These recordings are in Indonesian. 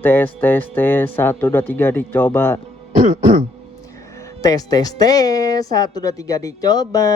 Tes tes tes 1 2 3 dicoba. Tes tes tes 1 2 3 dicoba.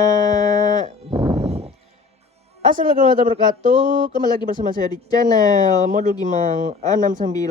Assalamualaikum warahmatullahi wabarakatuh. Kembali lagi bersama saya di channel Modul Gimang A69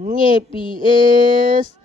ngepies.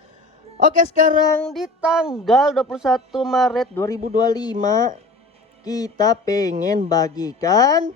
Oke, sekarang di tanggal 21 Maret 2025 kita pengen bagikan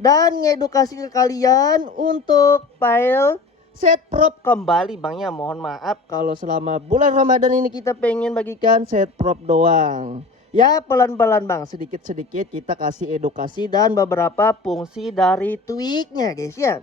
dan ngedukasi ke kalian untuk file set prop kembali Bang ya. Mohon maaf kalau selama bulan Ramadan ini kita pengen bagikan set prop doang. Ya pelan-pelan Bang, sedikit-sedikit kita kasih edukasi dan beberapa fungsi dari tweaknya guys ya.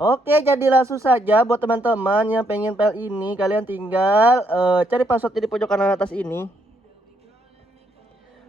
Oke, jadi langsung saja buat teman-teman yang pengen file ini, kalian tinggal cari password di pojok kanan atas ini.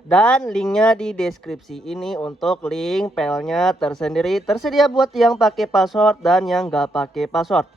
Dan linknya di deskripsi ini untuk link filenya tersendiri. Tersedia buat yang pakai password dan yang nggak pakai password.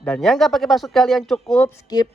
Dan yang nggak pakai password kalian cukup skip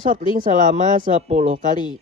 short link selama 10 kali.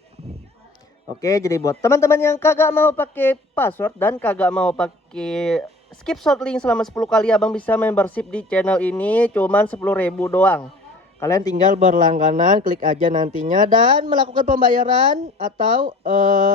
Oke, jadi buat teman-teman yang kagak mau pakai password dan kagak mau pakai skip short link selama 10 kali, abang bisa membership di channel ini cuman 10.000 doang. Kalian tinggal berlangganan, klik aja nantinya dan melakukan pembayaran atau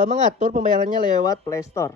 mengatur pembayarannya lewat Play Store.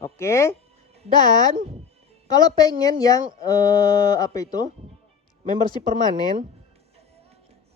Oke. Dan kalau pengen yang membership permanen,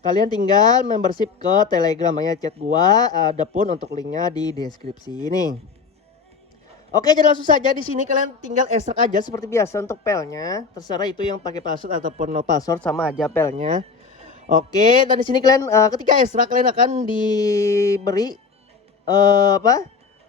kalian tinggal membership ke Telegram ya, chat gua, ada pun untuk linknya di deskripsi ini. Oke, jadi langsung saja di sini kalian tinggal ekstrak aja seperti biasa untuk filenya. Terserah itu yang pakai password ataupun no password sama aja filenya. Oke, dan di sini kalian ketika ekstrak kalian akan diberi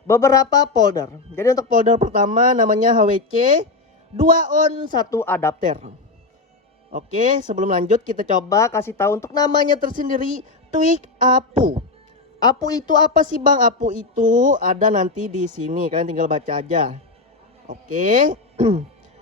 beberapa folder. Jadi untuk folder pertama namanya HWC 2 on 1 adapter. Oke, sebelum lanjut kita coba kasih tahu untuk namanya tersendiri, tweak APU. APU itu apa sih Bang? APU itu ada nanti di sini, kalian tinggal baca aja. Oke.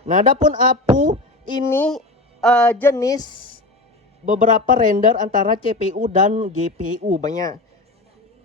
Nah, adapun APU ini jenis beberapa render antara CPU dan GPU banyak.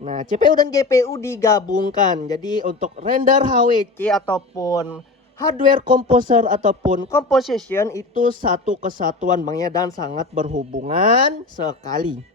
Nah, CPU dan GPU digabungkan. Jadi untuk render HWC ataupun hardware composer ataupun composition itu satu kesatuan Bang ya, dan sangat berhubungan sekali.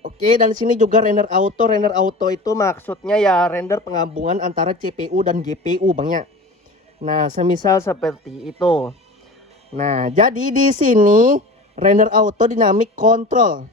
Oke, dan sini juga render auto. Render auto itu maksudnya ya render penggabungan antara CPU dan GPU Bang ya. Nah, semisal seperti itu. Nah, jadi di sini render auto dynamic control.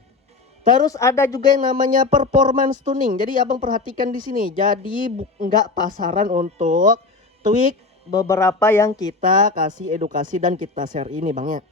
Terus ada juga yang namanya performance tuning. Jadi abang perhatikan di sini. Jadi nggak pasaran untuk tweak beberapa yang kita kasih edukasi dan kita share ini Bang ya.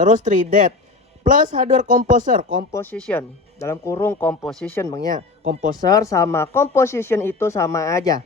Terus 3D plus hardware composer, composition, dalam kurung composition Bang ya. Composer sama composition itu sama aja.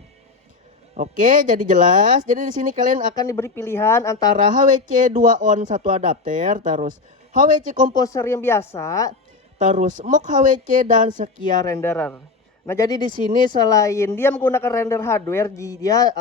Oke, jadi jelas. Jadi di sini kalian akan diberi pilihan antara HWC 2 on 1 adapter, terus HWC composer yang biasa, terus mock HWC dan sekian renderer. Nah, jadi di sini selain dia menggunakan render hardware, dia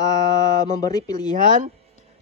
memberi pilihan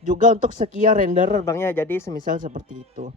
juga untuk sekian renderer Bang ya. Jadi semisal seperti itu.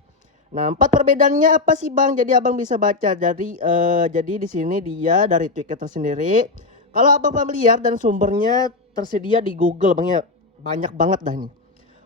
Nah, 4 perbedaannya apa sih Bang? Jadi abang bisa baca dari jadi di sini dia dari tweaker tersendiri. Kalau abang familiar dan sumbernya tersedia di Google Bang ya, banyak banget dah nih.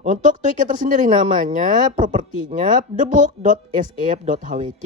Untuk tweaker tersendiri namanya propertinya thebook.sf.hwc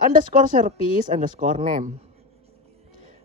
underscore service underscore name.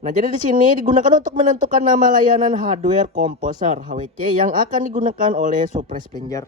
Nah, jadi di sini digunakan untuk menentukan nama layanan hardware composer HWC yang akan digunakan oleh Surprise Springer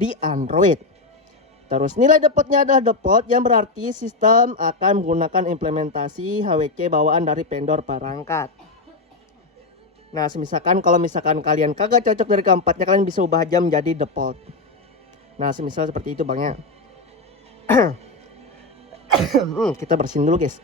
di Android. Terus nilai defaultnya adalah default, yang berarti sistem akan menggunakan implementasi HWC bawaan dari vendor perangkat. Nah, kalau misalkan kalian kagak cocok dari keempatnya, kalian bisa ubah aja menjadi default. Nah, semisal seperti itu Bang ya. Kita bersihin dulu guys.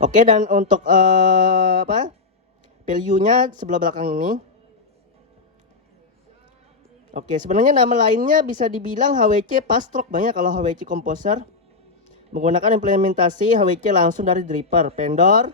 Oke, dan untuk value-nya sebelah belakang ini. Oke, sebenarnya nama lainnya bisa dibilang HWC Pastrock Bang ya. Kalau HWC Composer menggunakan implementasi HWC langsung dari driver vendor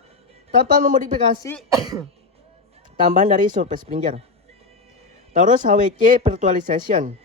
tanpa memodifikasi tambahan dari Surface Springer. Terus HWC Virtualization.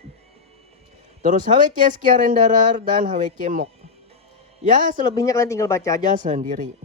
Terus HWC Sekian Renderer dan HWC Mock. Ya, selebihnya kalian tinggal baca aja sendiri.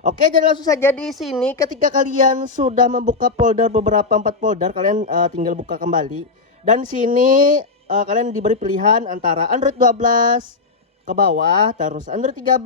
Oke, jadi langsung saja di sini ketika kalian sudah membuka folder beberapa 4 folder, kalian tinggal buka kembali. Dan sini kalian diberi pilihan antara Android 12 ke bawah, terus Android 13,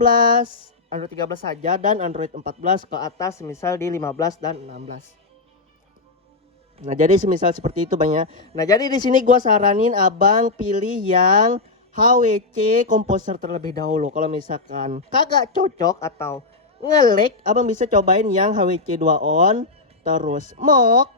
Android 13 saja dan Android 14 ke atas, misal di 15 dan 16. Nah, jadi semisal seperti itu Bang ya. Nah, jadi di sini gua saranin Abang pilih yang HWC Composer terlebih dahulu. Kalau misalkan kagak cocok atau ngelag, Abang bisa cobain yang HWC 2 on, terus mock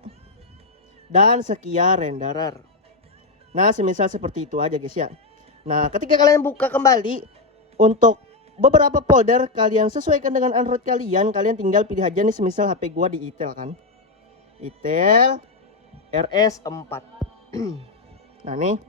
dan sekian renderer. Nah, semisal seperti itu aja guys ya. Nah, ketika kalian buka kembali untuk beberapa folder kalian sesuaikan dengan Android kalian, kalian tinggal pilih aja nih, semisal HP gua di Itel kan. Itel RS4. Nah nih.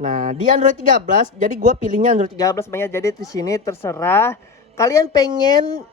Nah, di Android 13, jadi gua pilihnya Android 13 banyak. Jadi di sini terserah kalian pengen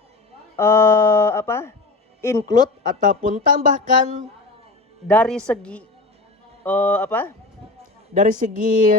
include ataupun tambahkan dari segi dari segi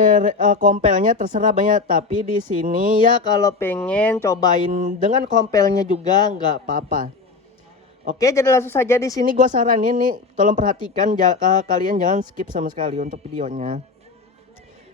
kompelnya, terserah banyak. Tapi di sini ya kalau pengen cobain dengan kompelnya juga nggak apa-apa. Oke, jadi langsung saja di sini gua saranin nih, tolong perhatikan kalian jangan skip sama sekali untuk videonya.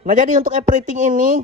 Nah, jadi untuk app rating ini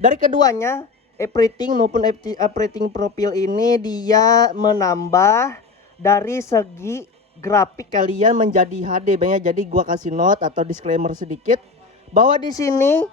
dari keduanya, app rating maupun app rating profil ini dia menambah dari segi grafik kalian menjadi HD banyak. Jadi gua kasih note atau disclaimer sedikit bahwa di sini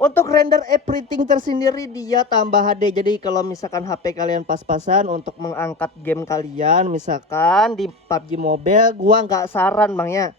untuk render app rating tersendiri dia tambah HD. Jadi kalau misalkan HP kalian pas-pasan untuk mengangkat game kalian, misalkan di PUBG Mobile, gua nggak saran Bang ya.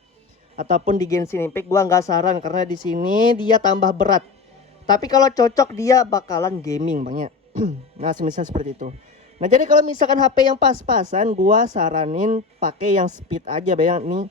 Ataupun di Genshin Impact gua nggak saran karena di sini dia tambah berat. Tapi kalau cocok dia bakalan gaming Bang ya. Nah, semisal seperti itu. Nah, jadi kalau misalkan HP yang pas-pasan, gua saranin pakai yang speed aja Bang nih.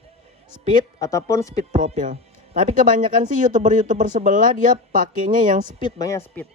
Speed ataupun speed profile. Tapi kebanyakan sih youtuber sebelah dia pakainya yang speed, banyak speed.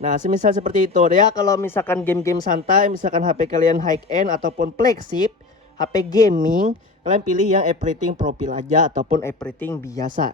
Nah, semisal seperti itu ya. Kalau misalkan game-game santai, misalkan HP kalian high end ataupun flagship, HP gaming, kalian pilih yang app rating profile aja ataupun app rating biasa.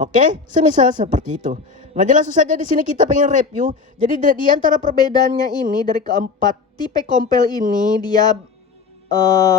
Oke, semisal seperti itu. Nah, jelas saja di sini kita pengen review. Jadi di antara perbedaannya ini dari keempat tipe kompel ini dia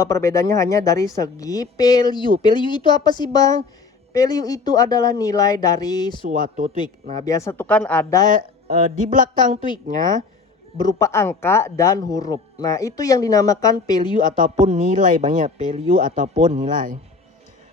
perbedaannya hanya dari segi value. Value itu apa sih Bang? Value itu adalah nilai dari suatu tweak. Nah, biasa tuh kan ada di belakang tweaknya berupa angka dan huruf. Nah, itu yang dinamakan value ataupun nilai banyak. Value ataupun nilai.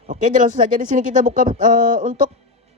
Oke, langsung saja di sini kita buka untuk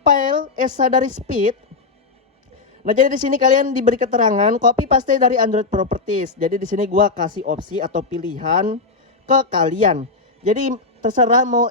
file ESA dari speed. Nah, jadi di sini kalian diberi keterangan copy paste dari Android properties. Jadi di sini gua kasih opsi atau pilihan ke kalian. Jadi terserah mau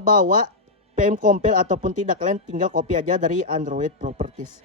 bawa PM compile ataupun tidak, kalian tinggal copy aja dari Android properties.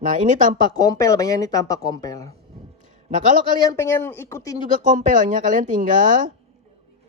Nah, ini tanpa compile banyak, ini tanpa compile. Nah, kalau kalian pengen ikutin juga compile-nya, kalian tinggal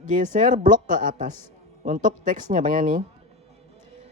geser blok ke atas untuk teksnya banyak nih.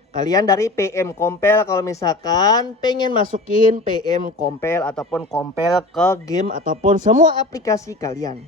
Kalian dari PM compile kalau misalkan pengen masukin PM compile ataupun compile ke game ataupun semua aplikasi kalian.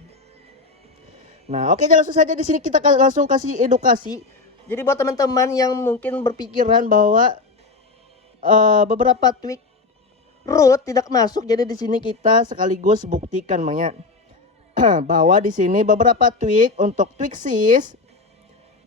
Nah, oke, langsung saja di sini kita langsung kasih edukasi. Jadi buat teman-teman yang mungkin berpikiran bahwa beberapa tweak root tidak masuk, jadi di sini kita sekaligus buktikan banyak bahwa di sini beberapa tweak untuk tweak sys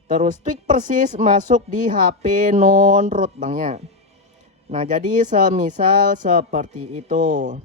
terus tweak persis masuk di HP non root Bangnya. Nah, jadi semisal seperti itu.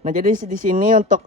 Nah, jadi di sini untuk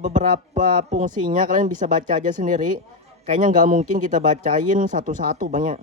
beberapa fungsinya kalian bisa baca aja sendiri. Kayaknya nggak mungkin kita bacain satu-satu banyak,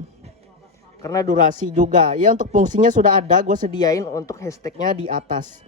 karena durasi juga. Ya, untuk fungsinya sudah ada, gue sediain untuk hashtagnya di atas.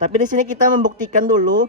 Tapi di sini kita membuktikan dulu.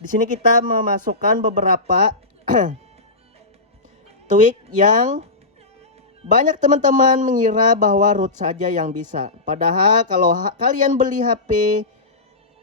Di sini kita memasukkan beberapa tweak yang banyak teman-teman mengira bahwa root saja yang bisa. Padahal kalau kalian beli HP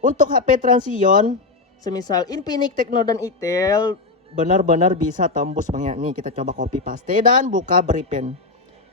untuk HP Transion, semisal Infinix, Tecno dan Itel, benar-benar bisa tembus Bang ya. Nih kita coba copy paste dan buka Bripen.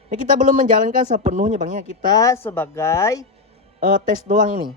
Ini kita belum menjalankan sepenuhnya Bang ya. Kita sebagai tes doang ini.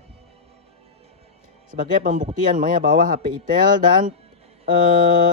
Sebagai pembuktian Bang ya bahwa HP Itel dan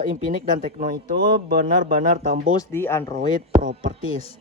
Infinix dan Tecno itu benar-benar tembus di Android properties.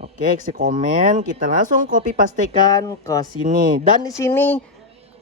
Oke, isi komen, kita langsung copy pastekan ke sini. Dan di sini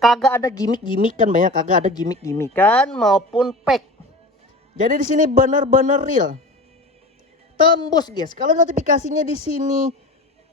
kagak ada gimmick-gimmick kan, banyak kagak ada gimmick-gimmickan maupun pack. Jadi di sini bener-bener real. Tembus guys. Kalau notifikasinya di sini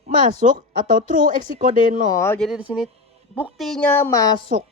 masuk atau true eksi kode 0, jadi di sini buktinya masuk.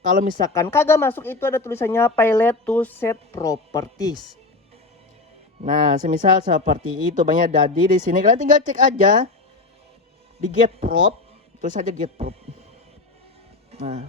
Kalau misalkan kagak masuk itu ada tulisannya failed to set properties. Nah, semisal seperti itu banyak. Jadi di sini kalian tinggal cek aja di get prop, terus aja get prop. Nah,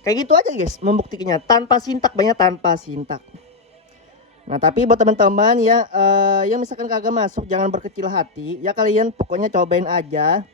kayak gitu aja guys membuktikannya tanpa sintak, banyak tanpa sintak. Nah, tapi buat teman-teman ya yang misalkan kagak masuk jangan berkecil hati. Ya kalian pokoknya cobain aja.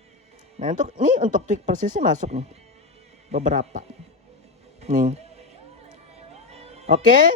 Nah, untuk tweak persisnya masuk nih. Beberapa. Nih. Oke.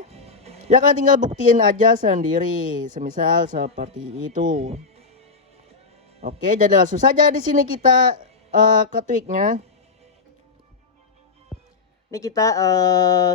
Ya kalian tinggal buktiin aja sendiri. Semisal seperti itu. Oke, jadi langsung saja di sini kita ke tweaknya. Ini kita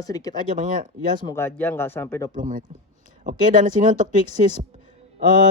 sedikit aja banyak. Ya semoga aja nggak sampai 20 menit. Oke, dan di sini untuk tweak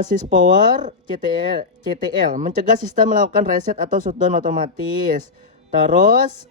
syspower CTL mencegah sistem melakukan reset atau shutdown otomatis. Terus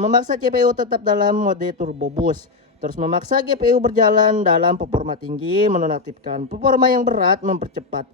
memaksa CPU tetap dalam mode turbo boost. Terus memaksa GPU berjalan dalam performa tinggi, menonaktifkan performa yang berat, mempercepat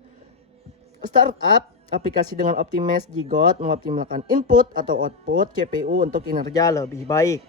startup aplikasi dengan optimize Gigot, mengoptimalkan input atau output CPU untuk kinerja lebih baik.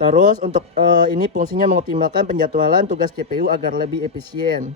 Terus untuk ini fungsinya mengoptimalkan penjadwalan tugas CPU agar lebih efisien.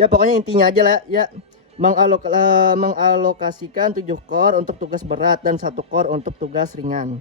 Ya pokoknya intinya aja lah ya, mengalokasikan 7 core untuk tugas berat dan 1 core untuk tugas ringan.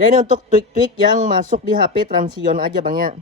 Ya ini untuk tweak-tweak yang masuk di HP Transion aja Bang ya.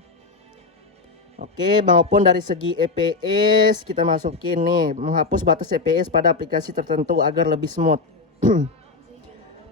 Oke, maupun dari segi EPS kita masukin nih, menghapus batas EPS pada aplikasi tertentu agar lebih smooth.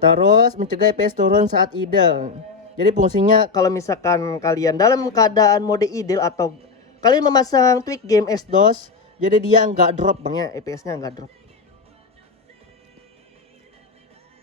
Terus mencegah EPS turun saat idle. Jadi fungsinya kalau misalkan kalian dalam keadaan mode idle atau kalian memasang tweak game S-DOS, jadi dia nggak drop Bang ya, EPS-nya nggak drop.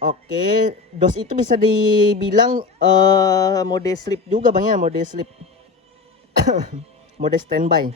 Oke, DOS itu bisa dibilang mode sleep juga Bang ya, mode sleep. Mode standby.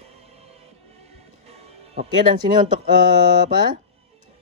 Oke, dan sini untuk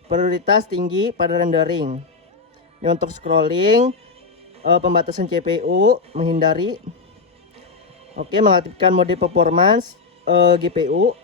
prioritas tinggi pada rendering. Ini untuk scrolling, pembatasan CPU, menghindari. Oke, mengaktifkan mode performance GPU.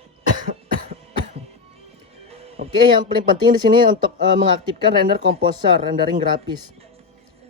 Oke, yang paling penting di sini untuk mengaktifkan render composer, rendering grafis.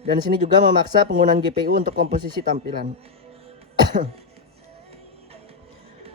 Dan di sini juga memaksa penggunaan GPU untuk komposisi tampilan.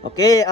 Oke,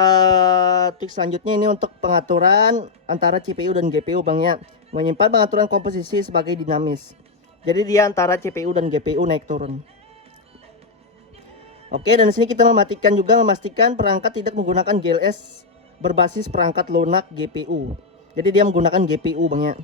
trik selanjutnya ini untuk pengaturan antara CPU dan GPU Bang ya. Menyimpan pengaturan komposisi sebagai dinamis. Jadi dia antara CPU dan GPU naik turun. Oke, dan di sini kita memastikan perangkat tidak menggunakan GLS berbasis perangkat lunak GPU. Jadi dia menggunakan GPU Bang ya.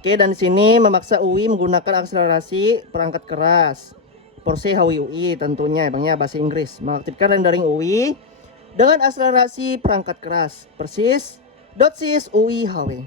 Oke, dan di sini memaksa UI menggunakan akselerasi perangkat keras. Porsche HWUI tentunya Bang ya, bahasa Inggris. Mengaktifkan rendering UI dengan akselerasi perangkat keras. Persis .sys UI HW.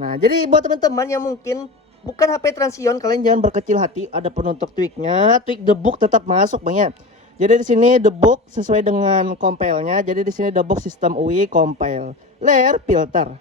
Nah, jadi buat teman-teman yang mungkin bukan HP Transion, kalian jangan berkecil hati. Ada untuk tweaknya, tweak debug tetap masuk Bang ya. Jadi di sini debug sesuai dengan compile-nya. Jadi di sini debug sistem UI compile layer filter.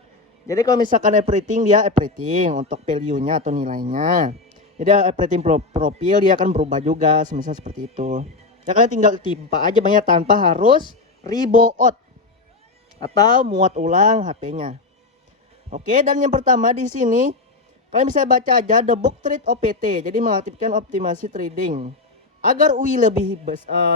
Jadi kalau misalkan everything, dia everything untuk value-nya atau nilainya. Jadi everything profil dia akan berubah juga, semisal seperti itu. Ya kalian tinggal timpa aja Bang ya, tanpa harus reboot atau muat ulang HP-nya. Oke, dan yang pertama di sini kalian bisa baca aja debug thread OPT. Jadi mengaktifkan optimasi threading agar UI lebih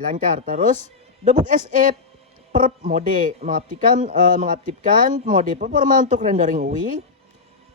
lancar. Terus debug SE per mode, mengaktifkan mode performa untuk rendering UI.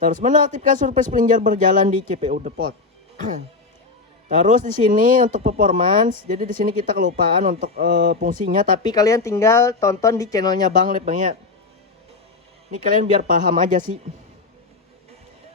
Terus menaktifkan surface flinger berjalan di CPU default. Terus di sini untuk performance, jadi di sini kita kelupaan untuk fungsinya, tapi kalian tinggal tonton di channelnya Bang Lep Bang ya. Ini kalian biar paham aja sih.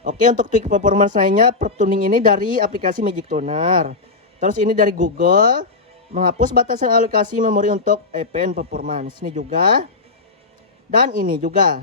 Oke, untuk tweak performance lainnya, perf tuning ini dari aplikasi Magic Tuner. Terus ini dari Google, menghapus batasan alokasi memori untuk event performance. Ini juga. Dan ini juga.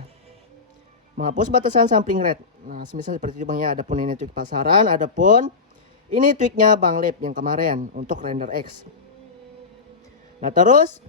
Menghapus batasan sampling rate. Nah, semisal seperti itu Bang ya. Adapun ini tweak pasaran, adapun ini tweaknya Bang Lep yang kemarin untuk render X. Nah, terus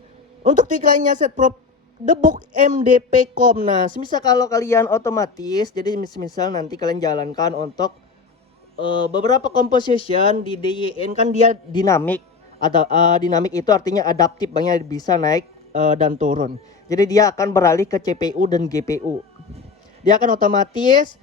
untuk tweak lainnya set prop debug MDP.com. Nah, semisal kalau kalian otomatis, jadi semisal nanti kalian jalankan untuk beberapa composition di DYN kan dia dinamik, atau dinamik itu artinya adaptif, banyak bisa naik dan turun. Jadi dia akan beralih ke CPU dan GPU. Dia akan otomatis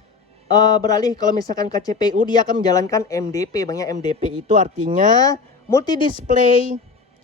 beralih kalau misalkan ke CPU, dia akan menjalankan MDP. Banyak MDP itu artinya multi display.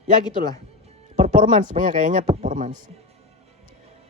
Ya gitulah. Performance, banyak kayaknya performance.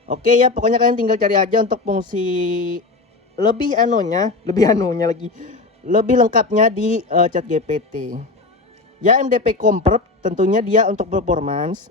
Oke ya, pokoknya kalian tinggal cari aja untuk fungsi lebih anunya lagi. Lebih lengkapnya di ChatGPT. Ya, MDP Convert tentunya dia untuk performance.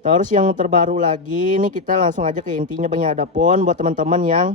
Terus yang terbaru lagi, ini kita langsung aja ke intinya banyak. Ada pun buat teman-teman yang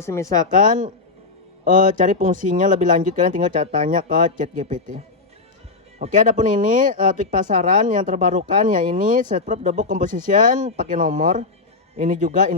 semisalkan cari fungsinya lebih lanjut, kalian tinggal tanya ke ChatGPT. Oke, adapun ini tweak pasaran yang terbarukan ya, ini set prop debug composition pakai nomor. Ini juga.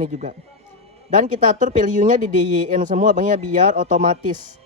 Dan kita atur value-nya di DYN semua banyak biar otomatis,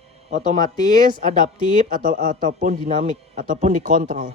adaptif ataupun dinamik ataupun dikontrol.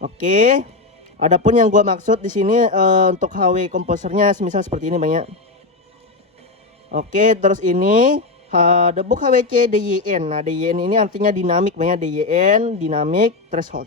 Oke. Adapun yang gua maksud di sini untuk HW komposernya semisal seperti ini banyak. Oke, terus ini debug HWC DYN. Nah, DYN ini artinya dinamik, banyak DYN dynamic threshold.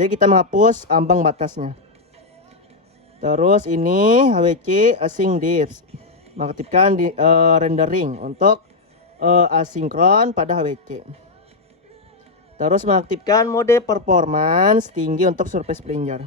Jadi kita menghapus ambang batasnya. Terus ini HWC async diffs, mengaktifkan di rendering untuk asinkron pada HWC. Terus mengaktifkan mode performance tinggi untuk surface flanger.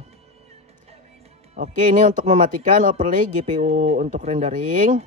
Oke, ini untuk mematikan overlay GPU untuk rendering.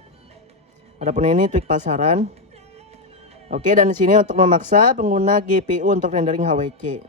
Adapun ini tweak pasaran. Oke, dan di sini untuk memaksa pengguna GPU untuk rendering HWC.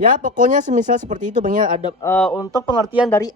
Ya, pokoknya semisal seperti itu banyak. Ada untuk pengertian dari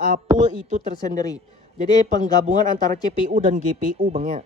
APU itu tersendiri. Jadi penggabungan antara CPU dan GPU banyak.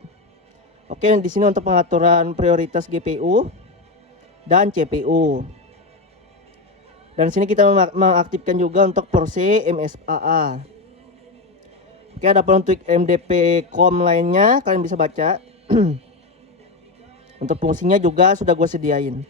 Oke, di sini untuk pengaturan prioritas GPU dan CPU. Dan sini kita mengaktifkan juga untuk Force MSAA. Oke, ada tweak MDP COM lainnya, kalian bisa baca. Untuk fungsinya juga sudah gue sediain.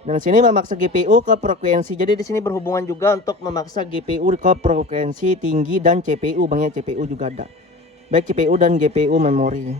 Dan sini memaksa GPU ke frekuensi. Jadi di sini berhubungan juga untuk memaksa GPU ke frekuensi tinggi dan CPU, banyak CPU juga ada. Baik CPU dan GPU memori.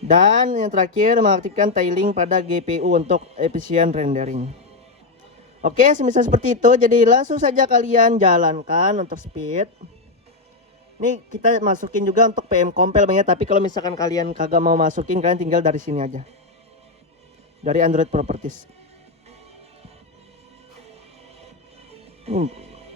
Dan yang terakhir mengaktifkan tiling pada GPU untuk efisien rendering. Oke, semisal seperti itu. Jadi langsung saja kalian jalankan untuk speed. Ini kita masukin juga untuk PM compile banyak, tapi kalau misalkan kalian kagak mau masukin, kalian tinggal dari sini aja. Dari Android Properties.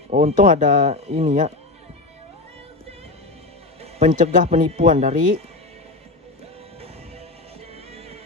Untung ada ini ya. Pencegah penipuan dari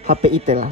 HP IT lah.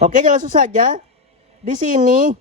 Oke, langsung saja. Di sini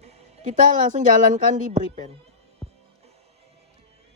kita langsung jalankan di Bripen.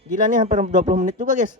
Gila nih, hampir 20 menit juga guys.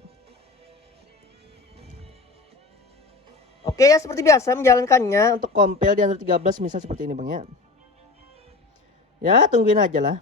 Oke ya, seperti biasa menjalankannya untuk compile di Android 13 misal seperti ini bang ya. Ya, tungguin aja lah.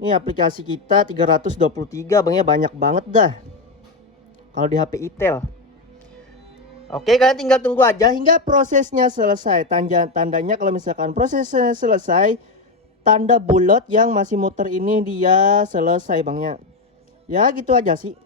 Ini aplikasi kita 323 bang ya, banyak banget dah. Kalau di HP Intel. Oke, kalian tinggal tunggu aja hingga prosesnya selesai. Tandanya kalau misalkan prosesnya selesai, tanda bulat yang masih muter ini dia selesai bang ya. Ya gitu aja sih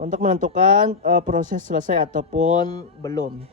untuk menentukan proses selesai ataupun belum.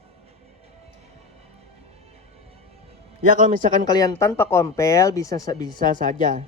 Ya kalau misalkan kalian tanpa compile bisa saja.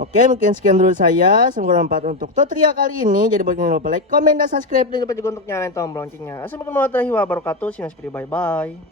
Oke, mungkin sekian dulu saya. Semoga bermanfaat untuk tutorial kali ini. Jadi bagi yang lupa like, komen, dan subscribe, dan lupa juga untuk nyalain tombol loncengnya. Assalamualaikum warahmatullahi wabarakatuh. See you next video. Bye bye.